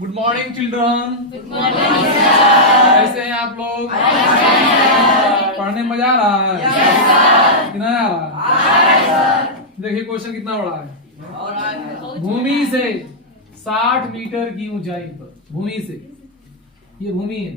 Good morning children. Good morning sir. कैसे हैं आप लोग? पढ़ने में मजा आ रहा है? कितना आ रहा है? देखिए क्वेश्चन कितना बड़ा है। भूमि से 60 मीटर की ऊंचाई पर, भूमि से, ये भूमि है,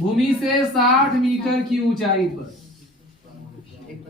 भूमि से 60 मीटर की ऊंचाई पर,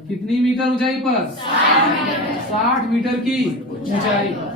कितनी मीटर ऊंचाई पर? 60 मीटर की ऊंचाई पर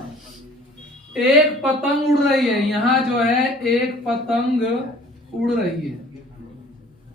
एक पतंग उड़ रही है। यहाँ जो है एक पतंग उड़ रही है,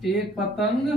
एक पतंग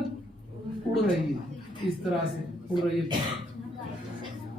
उड़ रही है, इस तरह से उड़ रही है,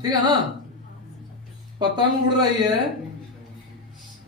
ठीक है ना? पतंग उड़ रही है।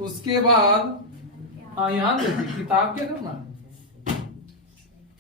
उसके बाद यहाँ देखिए किताब क्या करना,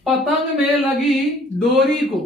पतंग में लगी डोरी को,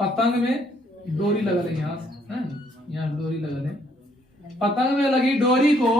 पतंग में डोरी लगा है, यहाँ डोरी लगा है। पतंग में लगी डोरी को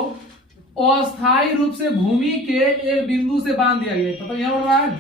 अस्थायी रूप से भूमि के एक बिंदु से बांध दिया गया। पतंग यहाँ उड़ रहा है,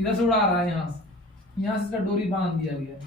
इधर से उड़ा रहा है, यहाँ से इसका डोरी बांध दिया गया,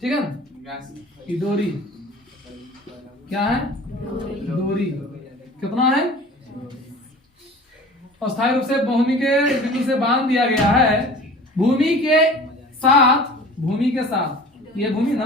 ठीक है ना? ये डोरी क्या है? डोरी कितना है? अस्थायी रूप से भूमि के बिंदु से बांध दिया गया है। भूमि के साथ, भूमि के साथ, ये भूमि ना,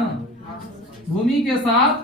भूमि के साथ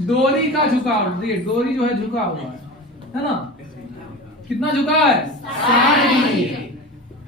डोरी का झुकाव, देखिए डोरी जो है झुका हुआ है ना? कितना झुका है? 60 डिग्री।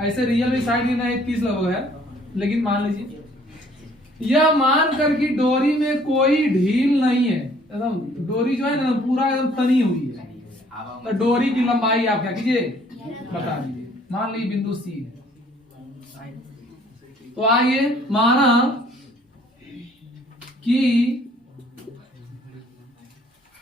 ऐसे रियल में 60 डिग्री नहीं, 30 लगभग है, लेकिन मान लीजिए यह मान कर कि डोरी में कोई ढील नहीं है, एकदम डोरी जो है ना पूरा एकदम तनी हुई है। तो डोरी की लंबाई आप क्या कीजिए, बता दीजिए। मान लीजिए बिंदु सी है, तो आइए माना कि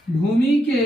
भूमि के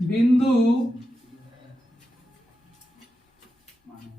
बिंदु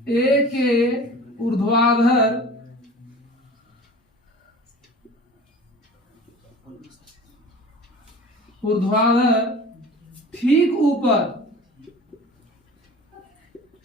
ए के ऊर्ध्वाधर ठीक ऊपर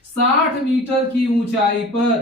60 मीटर की ऊंचाई पर,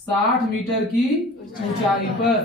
60 मीटर की ऊंचाई पर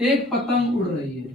एक पतंग उड़ रही है,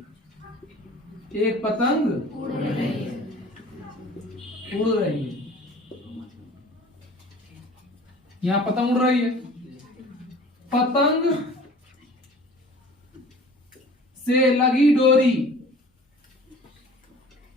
एक पतंग उड़ रही है, उड़ रही है। यहां पतंग उड़ रही है। पतंग से लगी डोरी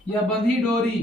या बंधी डोरी,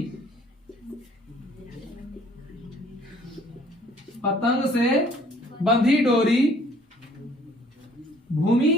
पतंग से बंधी डोरी भूमि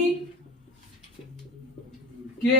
के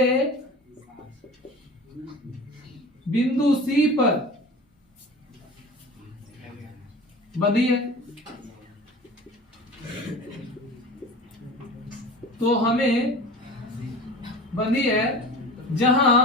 बिंदु सी पर बंधी है। तो हमें बंधी है जहां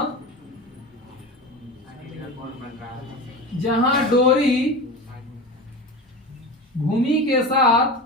डोरी भूमि के साथ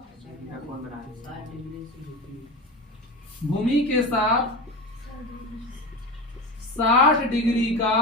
60 डिग्री का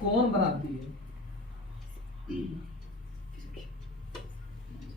कोण बनाती है।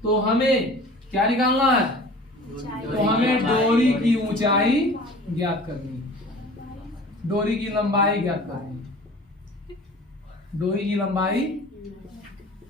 तो हमें क्या निकालना है? तो हमें डोरी की ऊंचाई ज्ञात करनी है, डोरी की लंबाई ज्ञात करनी है, डोरी की लंबाई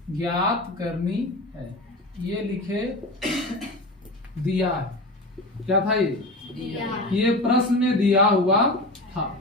ज्ञात करनी है। ये लिखे दिया है, क्या था ये प्रश्न में दिया हुआ था।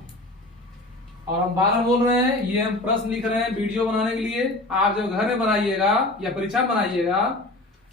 और हम 12 बोल रहे हैं, ये हम प्रश्न लिख रहे हैं वीडियो बनाने के लिए। आप जब घर में बनाइएगा या परीक्षा बनाइएगा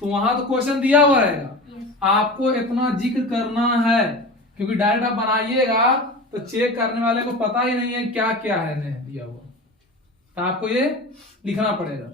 तो वहां तो क्वेश्चन दिया हुआ रहेगा, आपको इतना जिक्र करना है, क्योंकि डायरेक्ट आप बनाइएगा तो चेक करने वाले को पता ही नहीं है क्या क्या है दिया हुआ, तो आपको ये लिखना पड़ेगा।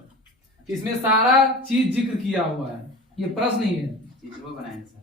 इसमें सारा चीज जिक्र किया हुआ है, ये प्रश्न ही है। चित्र बनाए सर।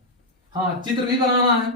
हाँ, चित्र भी बनाना है।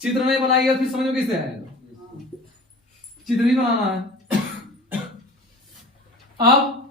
चित्र नहीं बनाइएगा फिर समझ में कैसे आएगा? चित्र भी बनाना है। अब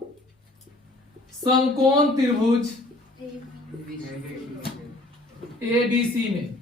समकोण त्रिभुज एबीसी में,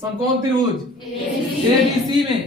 समकोण त्रिभुज एबीसी में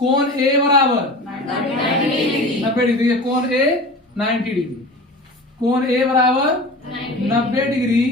कोण ए बराबर 90 डिग्री, कोण ए 90 डिग्री, कोण ए बराबर 90 डिग्री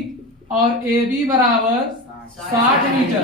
और ए बी बराबर 60 मीटर,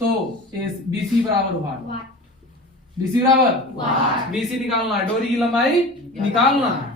तो BC बराबर वाट, BC बराबर BC निकालना है, डोरी की लंबाई निकालना है।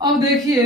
अब देखिए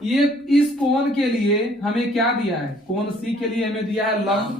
ये इस कोण के लिए हमें क्या दिया है, कोण C के लिए हमें दिया है लंब,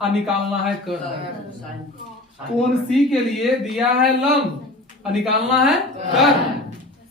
अब निकालना है कर्ण। कोण C के लिए दिया है लंब और निकालना है कर्ण।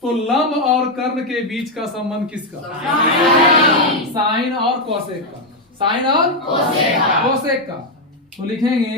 तो लंब और कर्ण के बीच का संबंध किसका? साइन और कोसेक का, साइन और कोसेक का। तो लिखेंगे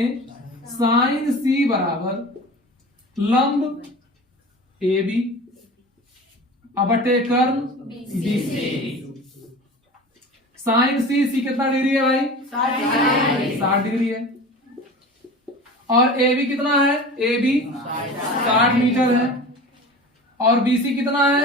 साइन C बराबर लंब AB बटे कर्ण BC। साइन C कितना डिग्री है भाई? 60 डिग्री है। और AB कितना है? AB 60 मीटर है। और BC कितना है?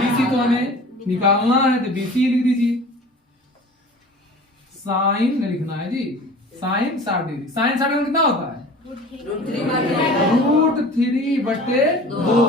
BC तो हमें निकालना है तो BC लिख दीजिए। साइन में लिखना है जी, साइन 60 डिग्री। साइन 60 डिग्री कितना होता है? √3 बटे 2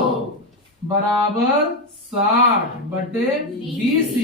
बराबर 60 बटे BC।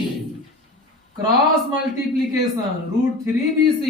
क्रॉस मल्टीप्लीकेशन √3 BC,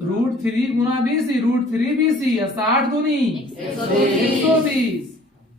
√3 गुना BC, √3 BC या 60 गुनी 120,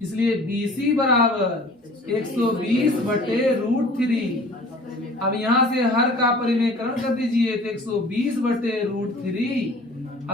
इसलिए BC बराबर 120 बटे √3। अब यहाँ से हर का परिमेयकरण कर दीजिए तो 120 बटे √3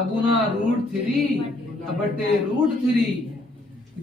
गुना √3 बटे √3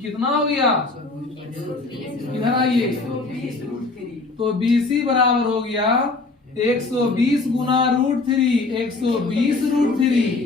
कितना हो गया? इधर आइए, तो BC बराबर हो गया 120 गुना √3, 120 √3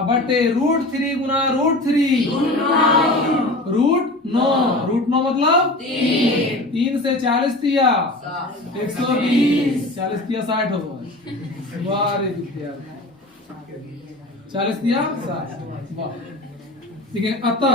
बटे √3 गुना √3 √9 मतलब 3 से 40 दिया 120, 40 दिया 60 हो गया। वाह रे विद्यार्थी, 40 दिया 60। वाह, ठीक है। अतः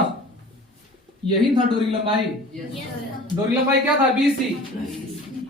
यही था डोरी लंबाई। डोरी लंबाई क्या था? BC।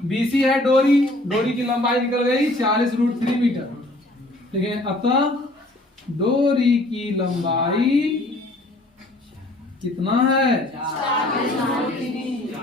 BC है डोरी, डोरी की लंबाई निकल गई 40 √3 मीटर। देखिए अतः डोरी की लंबाई कितना है?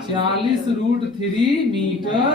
40 √3 मीटर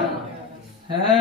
है।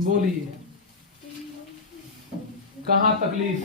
बोलिए कहाँ तकलीफ,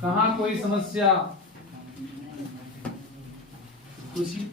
कहाँ कोई समस्या? पूछिए।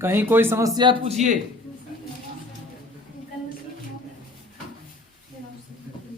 कहीं कोई समस्या पूछिए।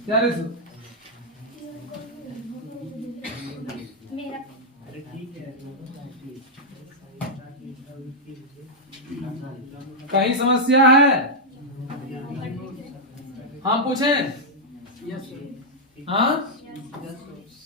क्या रे? कहीं समस्या है? हाँ पूछें। हाँ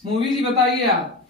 मूवी जी बताइए आप,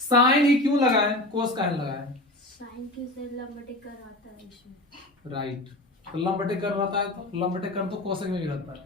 साइन ही क्यों लगाएं, कोस काइन लगाएं? साइन के से लंब बटे कर आता है इसमें। राइट, तो लंब बटे कर रहता है, तो लंब बटे कर तो कोसेक में भी रहता है।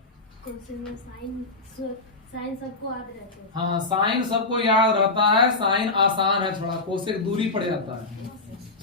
कोसेक में साइन सबको याद रहता है। हाँ साइन सबको याद रहता है, साइन आसान है थोड़ा, कोसेक दूरी पड़ जाता है।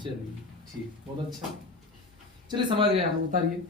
चलिए ठीक, बहुत अच्छा। चलिए समझ गए, आप उतारिए।